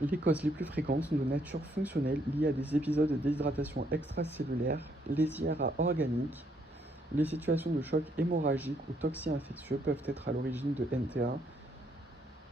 Les causes les plus fréquentes sont de nature fonctionnelle liées à des épisodes de déshydratation extracellulaire, les IRA organiques. Les situations de choc hémorragique ou toxi-infectieux peuvent être à l'origine de NTA.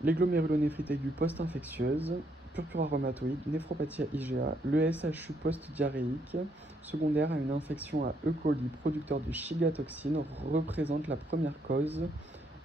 Les glomérulonéphrite aiguë post-infectieuse, purpura rhumatoïde, néphropathie à IgA, le SHU post-diarrhéique, secondaire à une infection à E. coli producteur de chigatoxine, représente la première cause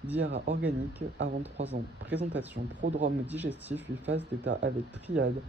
d'IRA organique avant 3 ans. Présentation, prodrome digestif, une phase d'état avec triade,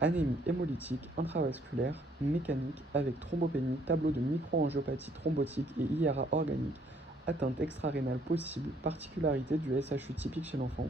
anémie hémolytique, intravasculaire, mécanique, avec thrombopénie, tableau de microangiopathie thrombotique et IRA organique, atteinte extra-rénale possible, particularité du SHU typique chez l'enfant,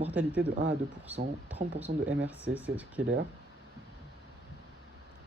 mortalité de 1 à 2%, 30% de MRC séquelaire,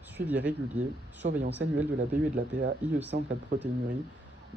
suivi régulier, surveillance annuelle de la BU et de la PA, IEC en cas de protéinurie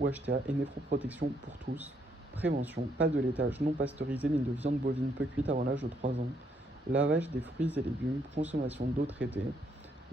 ou HTA et néphroprotection pour tous, prévention, pas de laitage non pasteurisé ni de viande bovine peu cuite avant l'âge de 3 ans, lavage des fruits et légumes, consommation d'eau traitée,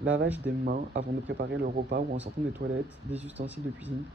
lavage des mains avant de préparer le repas ou en sortant des toilettes, des ustensiles de cuisine.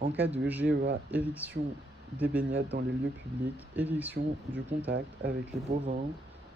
En cas de GEA, éviction des baignades dans les lieux publics, éviction du contact avec les bovins,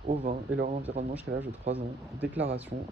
ovins et leur environnement jusqu'à l'âge de 3 ans. Déclaration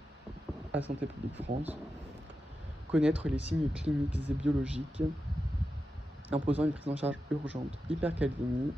à Santé publique France. Connaître les signes cliniques et biologiques imposant une prise en charge urgente. Hypercalémie,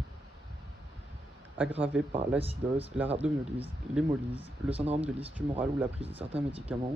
aggravée par l'acidose, la rhabdomyolyse, l'hémolyse, le syndrome de l'issue tumorale ou la prise de certains médicaments,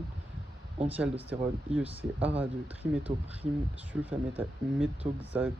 anti-aldostérone, IEC, ARA2, triméthoprime, sulfaméthoxazole,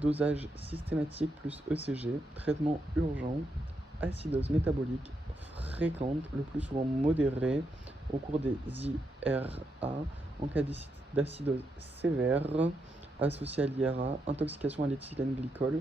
dosage systématique plus ECG, traitement urgent, acidose métabolique fréquente, le plus souvent modérée au cours des IRA, en cas d'acidose sévère associée à l'IRA, intoxication à l'éthylène glycol,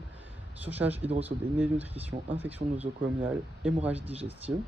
surcharge hydrosodée, malnutrition, infection nosocomiale, hémorragie digestive.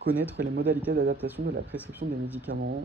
Connaître les modalités d'adaptation de la prescription des médicaments.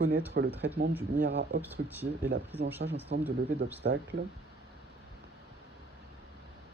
Connaître le traitement d'une IRA obstructive et la prise en charge d'un certain nombre de levées d'obstacles.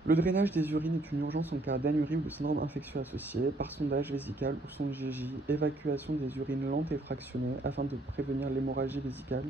Le drainage des urines est une urgence en cas d'anurie ou de syndrome infectieux associé, par sondage vésical ou sonde GJ, évacuation des urines lentes et fractionnées afin de prévenir l'hémorragie vésicale,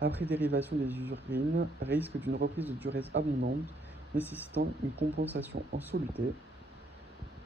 après dérivation des urines, risque d'une reprise de diurèse abondante, nécessitant une compensation en soluté,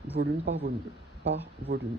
volume par volume.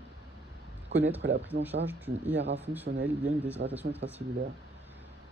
Connaître la prise en charge d'une IRA fonctionnelle liée à une déshydratation extracellulaire,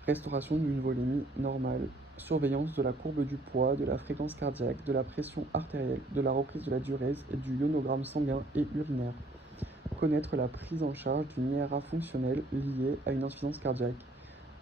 restauration d'une volémie normale, surveillance de la courbe du poids, de la fréquence cardiaque, de la pression artérielle, de la reprise de la diurèse et du ionogramme sanguin et urinaire. Connaître la prise en charge d'une IRA fonctionnelle liée à une insuffisance cardiaque.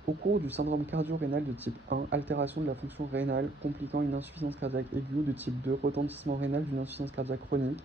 Au cours du syndrome cardio-rénal de type 1, altération de la fonction rénale compliquant une insuffisance cardiaque aiguë, de type 2, retentissement rénal d'une insuffisance cardiaque chronique,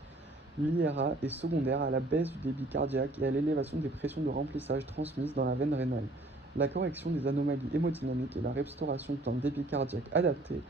l'IRA est secondaire à la baisse du débit cardiaque et à l'élévation des pressions de remplissage transmises dans la veine rénale. La correction des anomalies hémodynamiques et la restauration d'un débit cardiaque adapté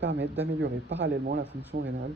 permettent d'améliorer parallèlement la fonction rénale,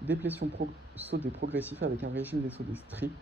déplétion sodée progressif avec un régime des sodés strict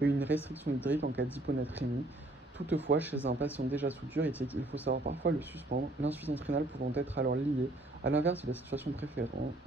et une restriction hydrique en cas d'hyponatrémie. Toutefois, chez un patient déjà sous diurétique, il faut savoir parfois le suspendre, l'insuffisance rénale pouvant être alors liée, à l'inverse de la situation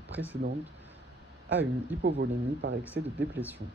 précédente, à une hypovolémie par excès de déplétion.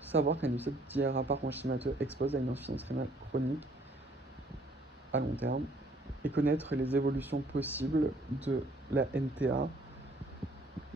Savoir qu'un épisode d'IRA parenchymateux expose à une insuffisance rénale chronique à long terme et connaître les évolutions possibles de la NTA.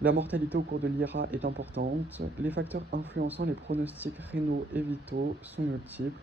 La mortalité au cours de l'IRA est importante. Les facteurs influençant les pronostics rénaux et vitaux sont multiples.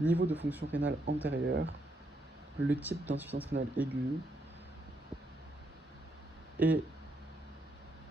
Niveau de fonction rénale antérieure, le type d'insuffisance rénale aiguë et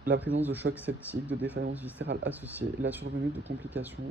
la présence de chocs septiques, de défaillance viscérale associée et la survenue de complications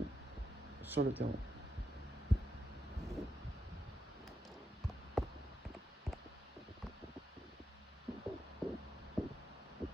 sur le terrain.